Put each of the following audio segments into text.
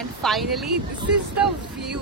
And finally, this is the view.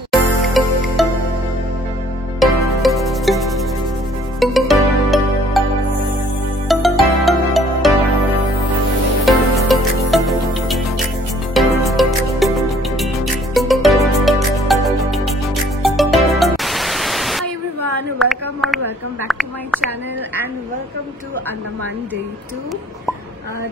Welcome back to my channel and welcome to Andaman Day 2.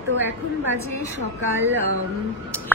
তো এখন বাজে সকাল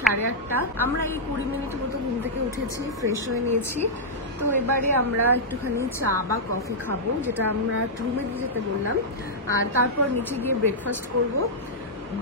8:30। আমরা এই 20 মিনিট মতো ঘুম থেকে উঠেছি, ফ্রেশ হয়ে নিয়েছি। তো এবারে আমরা একটুখানি চা বা কফি খাবো, যেটা আমরা রুমে দিয়ে যেতে বললাম, আর তারপর নিচে গিয়ে ব্রেকফাস্ট করব।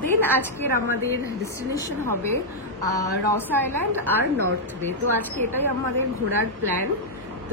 দেন আজকের আমাদের ডেস্টিনেশন হবে রস আইল্যান্ড আর নর্থ বে। তো আজকে এটাই আমাদের ঘোরার প্ল্যান।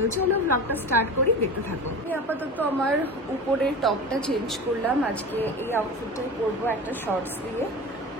তো চলো ব্লগটা স্টার্ট করি, দেখতে থাকো। আমি আপাতত আমার উপরের টপটা চেঞ্জ করলাম, আজকে এই আউটফিটটাই পরবো একটা শর্টস দিয়ে।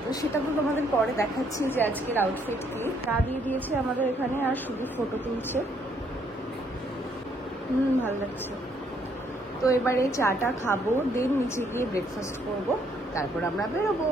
তো সেটা তো তোমাদের পরে দেখাচ্ছি যে আজকের আউটফিট কি। চা দিয়ে দিয়েছে আমাদের এখানে, আর শুধু ফটো তুলছে। ভালো লাগছে। তো এবারে চাটা খাবো, দেন নিচে গিয়ে ব্রেকফাস্ট করবো, তারপর আমরা বেরোবো।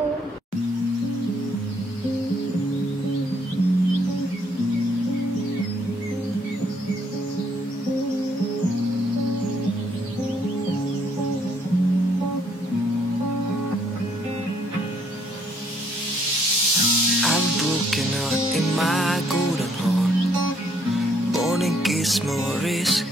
More risk,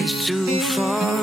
it's too far.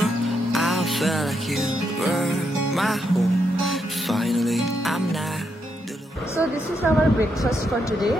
I felt like you were my home. Finally, I'm not alone. So this is our breakfast for today.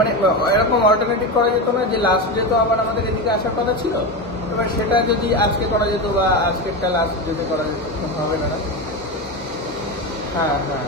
মানে এরকম অল্টারনেটিভ করা যেত না যে লাস্ট ডে তো আবার আমাদের এদিকে আসার কথা ছিল, এবার সেটা যদি আজকে করা যেত বা আজকেরটা লাস্ট ডেতে করা যেত, হবে না? হ্যাঁ হ্যাঁ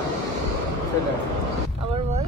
সেটাই। আবার বল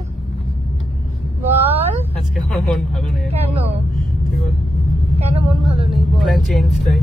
বল, আজকে আমার মন ভালো নেই। কেন কেন মন ভালো নেই বল? প্ল্যান চেঞ্জ তাই।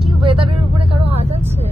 কি ওয়েদারের উপরে কারো হাত আছে?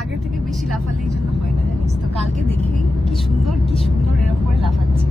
আগে থেকে বেশি লাফালে এই জন্য হয় না, জানিস তো। কালকে দেখেই কি সুন্দর এরকম করে লাফাচ্ছে।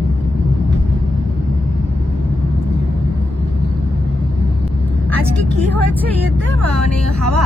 আজকে কি হয়েছে ইয়েতে, মানে হাওয়া?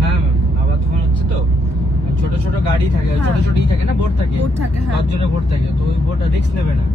হ্যাঁ হাওয়া তখন হচ্ছে তো, ছোট ছোট গাড়ি থাকে, ছোট ছোটই থাকে না, বোট থাকে, হ্যাঁ 5 জনের বোট থাকে, তো ওই বোটটা রিস্ক নেবে না।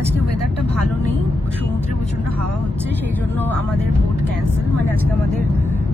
আজকে ওয়েদারটা ভালো নেই, সমুদ্রে প্রচন্ড হাওয়া হচ্ছে, সেই জন্য আমাদের বোট ক্যান্সেল। মানে আজকে আমাদের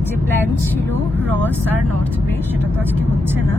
যে প্ল্যান ছিল রস আর নর্থ বে, সেটা তো আজকে হচ্ছে না।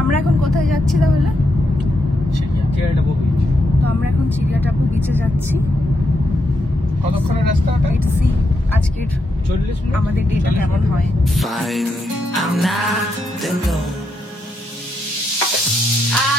আমরা এখন কোথায় যাচ্ছি তাহলে? চিড়িয়াটাপু বিচ। তো আমরা এখন চিড়িয়াটাপু বিচে যাচ্ছি। কতক্ষণের রাস্তা ওটা? আজকের 40 মিনিট আমাদের ডেটা কেমন হয়। Finally, I'm not alone.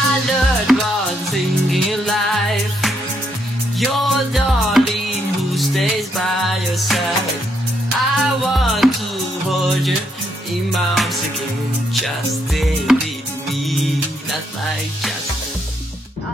I learned one thing in life. You're the only who stays by your side. I want to hold you in my arms again. Just stay with me, not like just.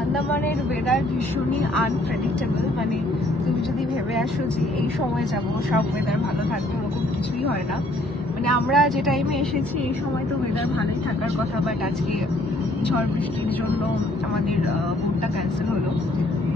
আন্দামানের weather ভীষণই unpredictable. মানে তুমি যদি ভেবে আসো যে এই সময় যাবো সব ওয়েদার ভালো থাকবে, ওরকম কিছুই হয় না। মানে আমরা যে টাইমে এসেছি এই সময় তো ওয়েদার ভালোই থাকার কথা, বাট আজকে ঝড় বৃষ্টির জন্য আমাদের বোটটা ক্যান্সেল হলো।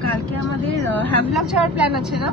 কালকে আমাদের হ্যাভলক যাওয়ার প্ল্যান আছে না?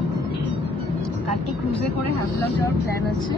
কালকে ক্রুজে করে হ্যাভলক যাওয়ার প্ল্যান আছে।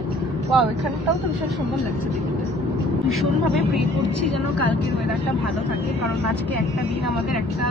ওয়াও, এখানটাও তো ভীষণ সুন্দর লাগছে দেখতে। ভীষণভাবে প্রে করছি যেন কালকের ওয়েদারটা ভালো থাকে, কারণ আজকে একটা দিন আমাদের একটা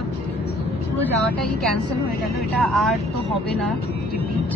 পুরো যাওয়াটাই ক্যান্সেল হয়ে গেল। এটা আর তো হবে না রিপিট,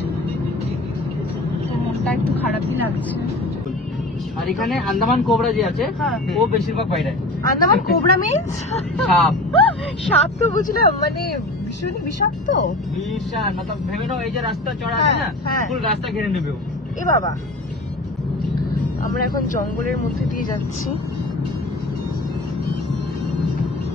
তো মনটা একটু খারাপই লাগছে। আর এখানে আন্দামান কোবরা যে আছে, ও বেশিরভাগ বাইরে। আন্দামান কোবরা মিন্স সাপ। সাপ তো বুঝলাম, মানে ভীষণই বিষাক্ত। বিশাল, मतलब ভেবে নাও এই যে রাস্তা চড়া আছে না, ফুল রাস্তা ঘিরে নেবে ও। এ বাবা, আমরা এখন জঙ্গলের মধ্যে দিয়ে যাচ্ছি,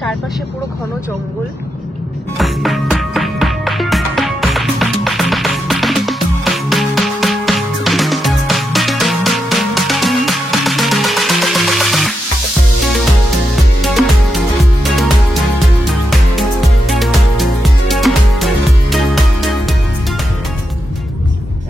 চারপাশে পুরো ঘন জঙ্গল।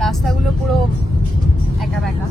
রাস্তাগুলো পুরো একা বেঁকা।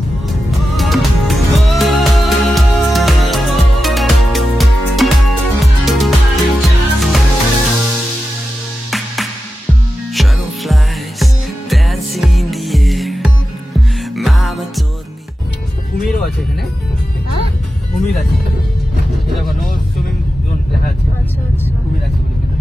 দেখো নো সুইমিং জোন লেখা আছে। আচ্ছা আচ্ছা, কুমির আছে বলে কিন্তু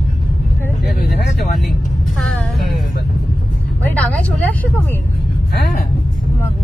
এটা দেখা যাচ্ছে ওয়ার্নিং। হ্যাঁ ওই ডাঙায় চলে আসছে কুমির। হ্যাঁ মাগো,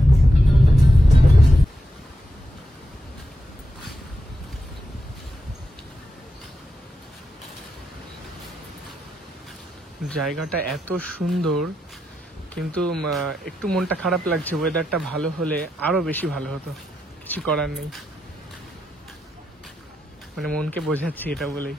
জায়গাটা এত সুন্দর, কিন্তু একটু মনটা খারাপ লাগছে। ওয়েদারটা ভালো হলে আরো বেশি ভালো হতো, কিছু করার নেই। মানে মনকে বোঝাচ্ছি এটা বলেই।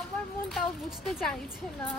আমার মন তাও বুঝতে চাইছে না,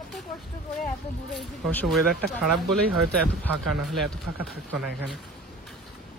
এত কষ্ট করে এত দূরে এসে অবশ্য ওয়েদারটা খারাপ বলেই হয়তো এত ফাঁকা, না হলে এত ফাঁকা থাকতো না এখানে।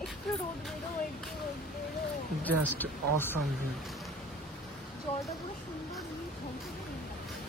একটু রোদ বেরো, একটু রোদ বেরো। Just awesome view. জলটা পুরো সুন্দর নীল ঝলঝলে নীল লাগছে।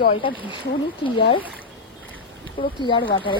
জলটা ভীষণই ক্লিয়ার, পুরো ক্লিয়ার ওয়াটার।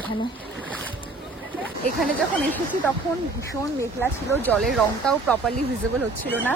এখানে যখন এসেছি তখন ভীষণ মেঘলা ছিল, জলের রংটাও প্রপারলি ভিজিবল হচ্ছিল না।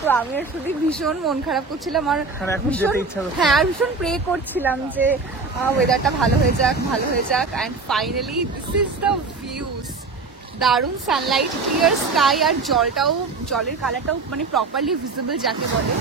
তো আমি আর শুধু ভীষণ মন খারাপ করছিলাম আর ভীষণ প্রে করছিলাম যে ওয়েদারটা ভালো হয়ে যাক, ভালো হয়ে যাক। And finally this is the views. দারুণ সানলাইট, ক্লিয়ার স্কাই, আর জলের কালারটাও মানে প্রপারলি ভিজিবল যাকে বলে।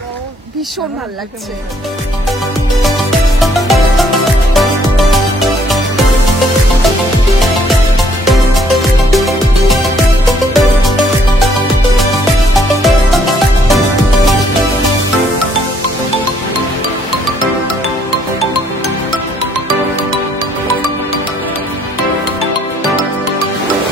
তো ভীষণ ভালো লাগছে।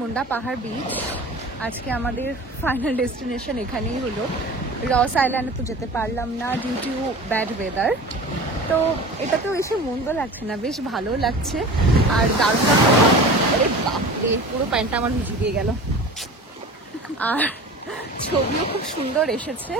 মুন্ডা পাহাড় বিচ। আজকে আমাদের ফাইনাল ডেস্টিনেশন এখানেই হলো। রস আইল্যান্ডে তো যেতে পারলাম না ডিউ টু ব্যাড ওয়েদার। তো এটাতেও এসে মন্দ লাগছে না, বেশ ভালো লাগছে। আর দারুণ, আরে বাপরে পুরো প্যান্টটা আমার ভিজে দিয়ে গেল। আর ছবিও খুব সুন্দর এসেছে,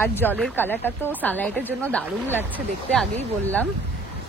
আর জলের কালারটা তো সানলাইটের জন্য দারুণ লাগছে দেখতে, আগেই বললাম।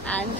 অ্যান্ড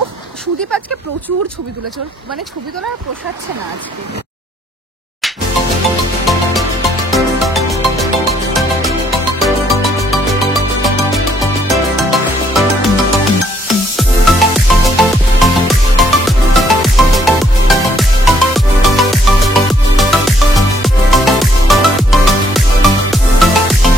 ও সুদীপ আজকে প্রচুর ছবি তুলেছে, মানে ছবি তোলার পোষাচ্ছে না আজকে।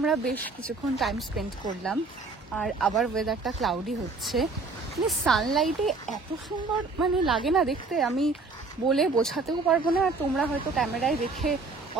আমরা বেশ কিছুক্ষণ টাইম স্পেন্ড করলাম, আর আবার ওয়েদারটা ক্লাউডি হচ্ছে। মানে সানলাইটে এত সুন্দর মানে লাগে না দেখতে, আমি বলে বোঝাতেও পারবো না। আর তোমরা হয়তো ক্যামেরায় দেখে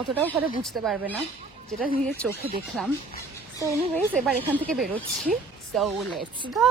অতটাও হয়তো বুঝতে পারবে না, যেটা নিজের চোখে দেখলাম। তো এনিওয়েজ এবার এখান থেকে বেরোচ্ছি। So let's go.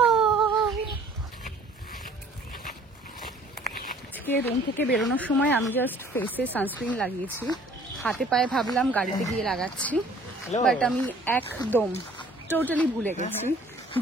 আজকে রুম থেকে বেরোনোর সময় আমি জাস্ট ফেসে সানস্ক্রিন লাগিয়েছি, হাতে পায়ে ভাবলাম গাড়িতে গিয়ে লাগাচ্ছি, বাট আমি একদম টোটালি ভুলে গেছি।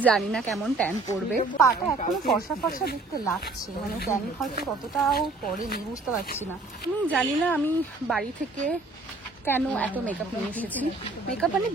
জানি না কেমন ট্যান পড়বে। পাটা এখনো ফর্সা ফর্সা দেখতে লাগছে, মানে ট্যান হয়তো ততটাও পড়েনি, বুঝতে পারছি না। আমি জানি না আমি বাড়ি থেকে কেন এত মেকআপ নিয়ে এসেছি। মেকআপ মানে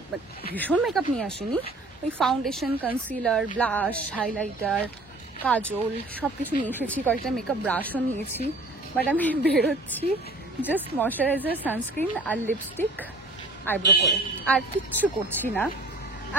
ভীষণ মেকআপ নিয়ে আসিনি, ওই ফাউন্ডেশন, কনসিলার, ব্লাশ, হাইলাইটার, কাজল সব কিছু নিয়ে এসেছি, কয়েকটা মেকআপ ব্রাশও নিয়েছি। বাট আমি বেরোচ্ছি জাস্ট ময়শ্চারাইজার, সানস্ক্রিন আর লিপস্টিক, আইব্রো করে, আর কিচ্ছু করছি না।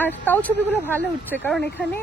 আর তাও ছবিগুলো ভালো উঠছে, কারণ এখানে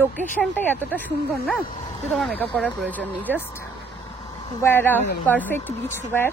লোকেশনটাই এতটা সুন্দর না যে তোমার মেকআপ করার প্রয়োজন নেই। Just wear a perfect beach wear,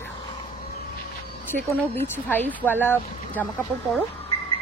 যে কোনো বিচ ভাইবওয়ালা জামা কাপড় পরো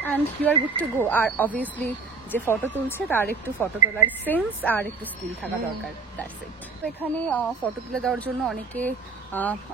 and you are good to go. আর অবভিয়াসলি যে ফটো তুলছে তার একটু ফটো তোলার সেন্স আর একটু স্কিল থাকা দরকার, দ্যাটস ইট। তো এখানে ফটো তুলে দেওয়ার জন্য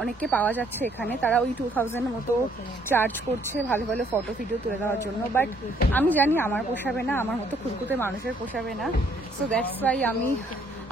অনেককে পাওয়া যাচ্ছে এখানে, তারা ওই 2000 মতো চার্জ করছে ভালো ভালো ফটো ভিডিও তুলে দেওয়ার জন্য। বাট আমি জানি আমার পোষাবে না, আমার মতো খুদকুতে মানুষের পোষাবে না। সো দ্যাটস ওয়াই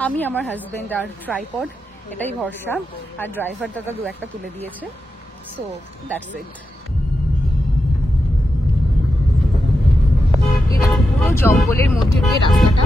আমি আমার হাজব্যান্ড আর ট্রাইপড এটাই ভরসা, আর ড্রাইভার দাদা 2-1টা তুলে দিয়েছে। So that's it. পুরো জঙ্গলের মধ্যে দিয়ে রাস্তাটা,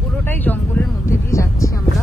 পুরোটাই জঙ্গলের মধ্যে দিয়ে যাচ্ছি আমরা।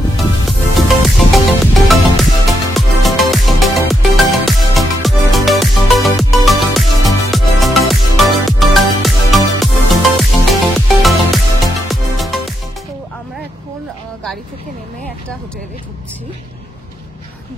তো আমরা এখন গাড়ি থেকে নেমে একটা হোটেলে ঢুকছি।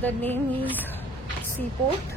The name is seaport.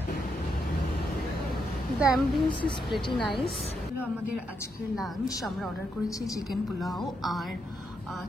The ambience is pretty nice. আমাদের আজকের লাঞ্চ আমরা অর্ডার করেছি চিকেন পোলাও আর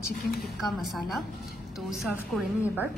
চিকেন টিক্কা মশালা। তো সার্ভ করে নিই এবার।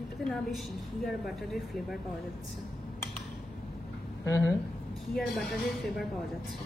এটাতে না বেশি ঘি আর বাটারের ফ্লেভার পাওয়া যাচ্ছে। ঘি আর বাটারের ফ্লেভার পাওয়া যাচ্ছে।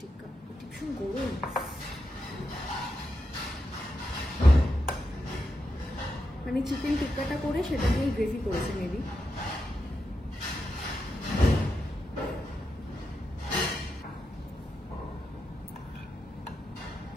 টিক্কা ভীষণ গরম। মানে চিকেন টিক্কাটা করে সেটা দিয়ে গ্রেভি করেছে মেবি।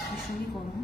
ভীষণই গরম।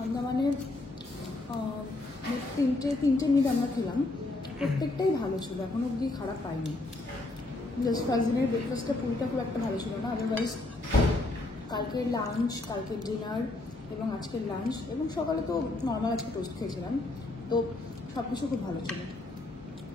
আন্দামানের তিনটে মিট আমরা খেলাম, প্রত্যেকটাই ভালো ছিল, এখন অবধি খারাপ পাইনি। জাস্ট ফার্স্ট দিনের ব্রেকফাস্টটা পুরোটা খুব একটা ভালো ছিল না, আদারওয়াইজ কালকের লাঞ্চ, কালকের ডিনার এবং আজকের লাঞ্চ এবং সকালে তো নর্মাল আজকে টোস্ট খেয়েছিলাম, তো সব কিছু খুব ভালো ছিল।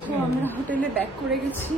তো আমরা হোটেলে ব্যাক করে গেছি।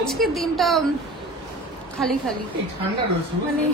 আজকের দিনটা খালি খালি, মানে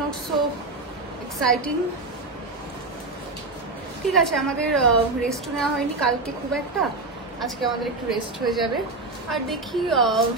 নট সো এক্সাইটিং। ঠিক আছে, আমাদের রেস্ট নেওয়া হয়নি কালকে খুব একটা, আজকে আমাদের একটু রেস্ট হয়ে যাবে। আর দেখি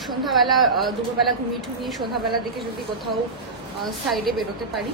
সন্ধ্যাবেলা, দুপুরবেলা ঘুমিয়ে ঠুমিয়ে সন্ধ্যাবেলা দিকে যদি কোথাও সাইডে বেরোতে পারি।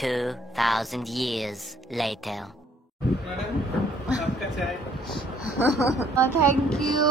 2000 years later. Thank you.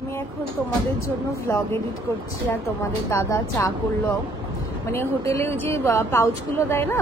আমি এখন তোমাদের জন্য ভ্লগ এডিট করছি, আর তোমাদের দাদা চা করলো, মানে হোটেলে ওই যে পাউচগুলো দেয় না,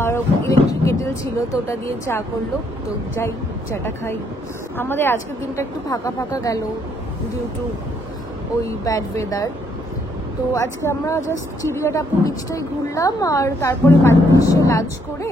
আর ইলেকট্রিক কেটেল ছিল তো ওটা দিয়ে চা করলো। তো যাই চাটা খাই। আমাদের আজকের দিনটা একটু ফাঁকা ফাঁকা গেল ডিউ টু ওই ব্যাড ওয়েদার। তো আজকে আমরা জাস্ট চিড়িয়াটাপু বিচটাই ঘুরলাম, আর তারপরে বাড়িতে এসে লাঞ্চ করে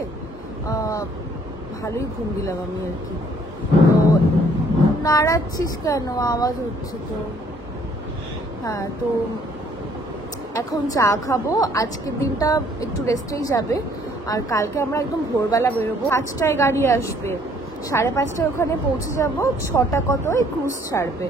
ভালোই ঘুম দিলাম আমি আর কি। তো নাড়াচ্ছিস কেন? আওয়াজ হচ্ছে তো। হ্যাঁ, তো এখন চা খাবো। আজকের দিনটা একটু রেস্টেই যাবে, আর কালকে আমরা একদম ভোরবেলা বেরোবো। 5টায় গাড়ি আসবে, 5:30টায় ওখানে পৌঁছে যাব, 6টা কতই ক্রুজ ছাড়বে।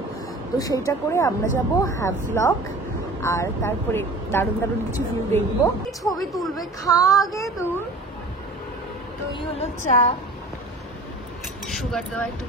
তো সেইটা করে আমরা যাব হ্যাভলক, আর তারপরে দারুণ দারুণ কিছু ভিউ দেখবো, ছবি তুলবে। খা আগে তুল। তো এই হলো চা, সুগার দেওয়া একটু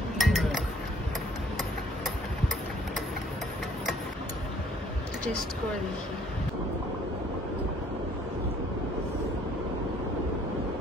টেস্ট করে দেখি।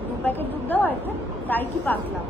2 প্যাকেট দুধ দাও একটা, তাই কি পাতলা?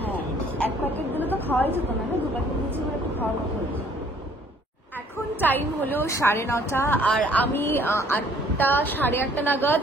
হ্যাঁ, 1 প্যাকেট দিলে তো খাওয়াই যেত না, 2 প্যাকেট দিয়েছি বলে একটু খাওয়ার মতো হয়েছে। এখন টাইম হলো 9:30, আর আমি 8টা 8:30 নাগাদ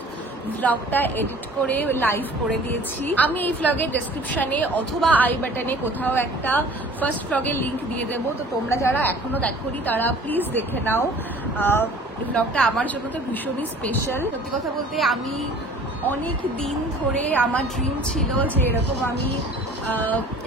ব্লগটা এডিট করে লাইভ করে দিয়েছি। আমি এই ব্লগের ডেসক্রিপশনে অথবা আই বাটনে কোথাও একটা ফার্স্ট ব্লগের লিঙ্ক দিয়ে দেবো। তো তোমরা যারা এখনো দেখোনি তারা প্লিজ দেখে নাও। এই ব্লগটা আমার জন্য তো ভীষণই স্পেশাল। সত্যি কথা বলতে আমি অনেক দিন ধরে আমার ড্রিম ছিল যে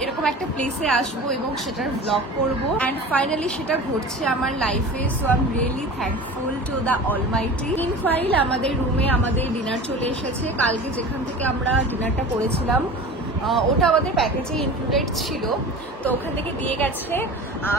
এরকম একটা প্লেসে আসবো এবং সেটার ব্লগ করবো, অ্যান্ড ফাইনালি সেটা ঘটছে আমার লাইফে। So I am really thankful to the almighty. ইনফাইল আমাদের রুমে আমাদের ডিনার চলে এসেছে। কালকে যেখান থেকে আমরা ডিনারটা করেছিলাম ওটা আমাদের প্যাকেজে ইনক্লুডেড ছিল, তো ওখান থেকে দিয়ে গেছে।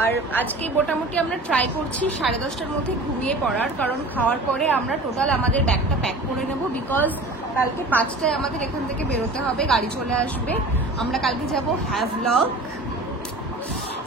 আর আজকে মোটামুটি আমরা ট্রাই করছি 10:30টার মধ্যে ঘুমিয়ে পড়ার, কারণ খাওয়ার পরে আমরা টোটাল আমাদের ব্যাগটা প্যাক করে নেব, বিকজ কালকে 5টায় আমাদের এখান থেকে বেরোতে হবে, গাড়ি চলে আসবে। আমরা কালকে যাব হ্যাভলক,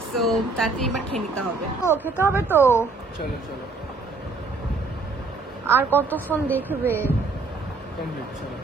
সো তাতে এবার খেয়ে নিতে হবে। ও খেতে হবে তো, চলো চলো আর কত ফোন দেখবে। কমপ্লিট চলো।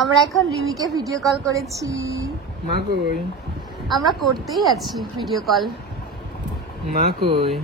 আমরা এখন রিমিকে ভিডিও কল করেছি, মা কই? আমরা করতেই আছি ভিডিও কল। মা কই?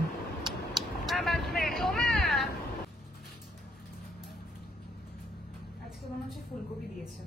আজকে মনে হচ্ছে ফুলকপি দিয়েছে,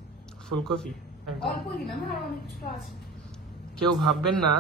ফুলকপি একদম। অল্প দিলাম, আর অনেক কিছু আছে। কেউ ভাববেন না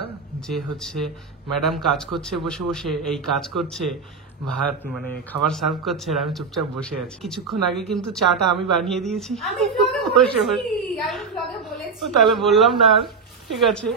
যে হচ্ছে ম্যাডাম কাজ করছে বসে বসে, এই কাজ করছে, ভাত মানে খাবার সার্ভ করছে আর আমি চুপচাপ বসে আছি। কিছুক্ষণ আগে কিন্তু চাটা আমি বানিয়ে দিয়েছি আমি ব্লগে বসে বলেছি, বসে। আমি ব্লগে বলেছি। তো তাহলে বললাম না আর, ঠিক আছে,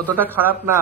অতটা খারাপ না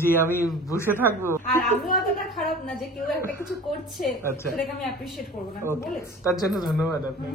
যে আমি বসে থাকবো। আর আমিও অতটা খারাপ না যে কেউ একটা কিছু করছে আচ্ছা। সেটাকে আমি অ্যাপ্রিশিয়েট করব না, আমি Okay, বলেছি। তার জন্য ধন্যবাদ আপনি।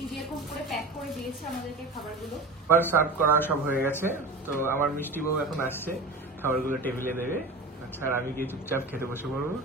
এই যে এরকম করে প্যাক করে দিয়েছে আমাদেরকে খাবারগুলো। খাবার সার্ভ করা সব হয়ে গেছে, তো আমার মিষ্টি বউ এখন আসছে, খাবারগুলো টেবিলে দেবে। আচ্ছা, আর আমি গিয়ে চুপচাপ খেতে বসে পড়বো।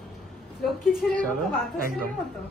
লক্ষ্মী ছেলের চলো, মতো, বাচ্চা ছেলের একদম। মতো।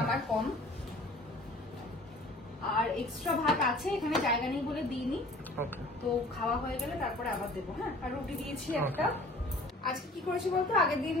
আমার কম, আর এক্সট্রা ভাত আছে, এখানে জায়গা নেই বলে দিইনি, ওকে, তো খাওয়া হয়ে গেলে তারপরে আবার দেবো। হ্যাঁ, আর রুটি দিয়েছি একটা। আজকে কি করেছি বলতো, আগের দিন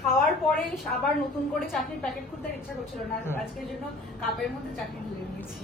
খাওয়ার পরে আবার নতুন করে চাটনির প্যাকেট খুলতে আর ইচ্ছা করছিল না, আজকের জন্য কাপের মধ্যে চাটনি ঢেলে নিয়েছি,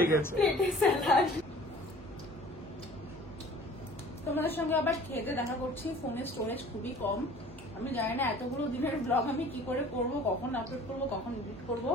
ঠিক আছে। প্লেটে স্যালাড। তোমাদের সঙ্গে আবার খেতে দেখা করছি, ফোনের স্টোরেজ খুবই কম। আমি জানি না এতগুলো দিনের ব্লগ আমি কি করে করব, কখন আপলোড করব, কখন এডিট করব,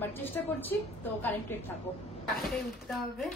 বাট চেষ্টা করছি। তো কানেক্টেড থাকো। রাতে উঠতে হবে,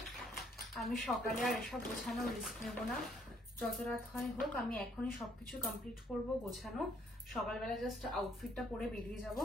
আমি সকালে আর এসব গোছানো রিস্ক নেব না, যত রাত হয় হোক। আমি এখনই সবকিছু কমপ্লিট করব গোছানো। সকালবেলা জাস্ট আউটফিটটা পরে বেরিয়ে যাব।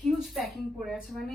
হিউজ প্যাকিং পড়ে আছে, মানে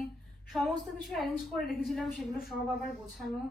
সমস্ত কিছু অ্যারেঞ্জ করে রেখেছিলাম, সেগুলো সব আবার গোছানো।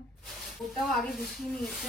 ওটাও আগে গুছিয়ে নিয়েছে,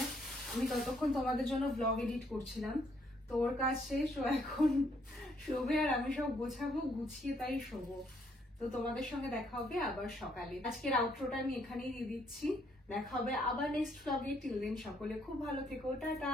আমি ততক্ষণ তোমাদের জন্য ব্লগ এডিট করছিলাম। তো ওর কাজ শেষ, ও এখন শোবে আর আমি সব গোছাবো, গুছিয়ে তাই শোবো। তো তোমাদের সঙ্গে দেখা হবে আবার সকালে। আজকের আউটরোটা আমি এখানেই দিয়ে দিচ্ছি, দেখা হবে আবার নেক্সট ব্লগে। টিল দেন সকলে খুব ভালো থেকো, টাটা।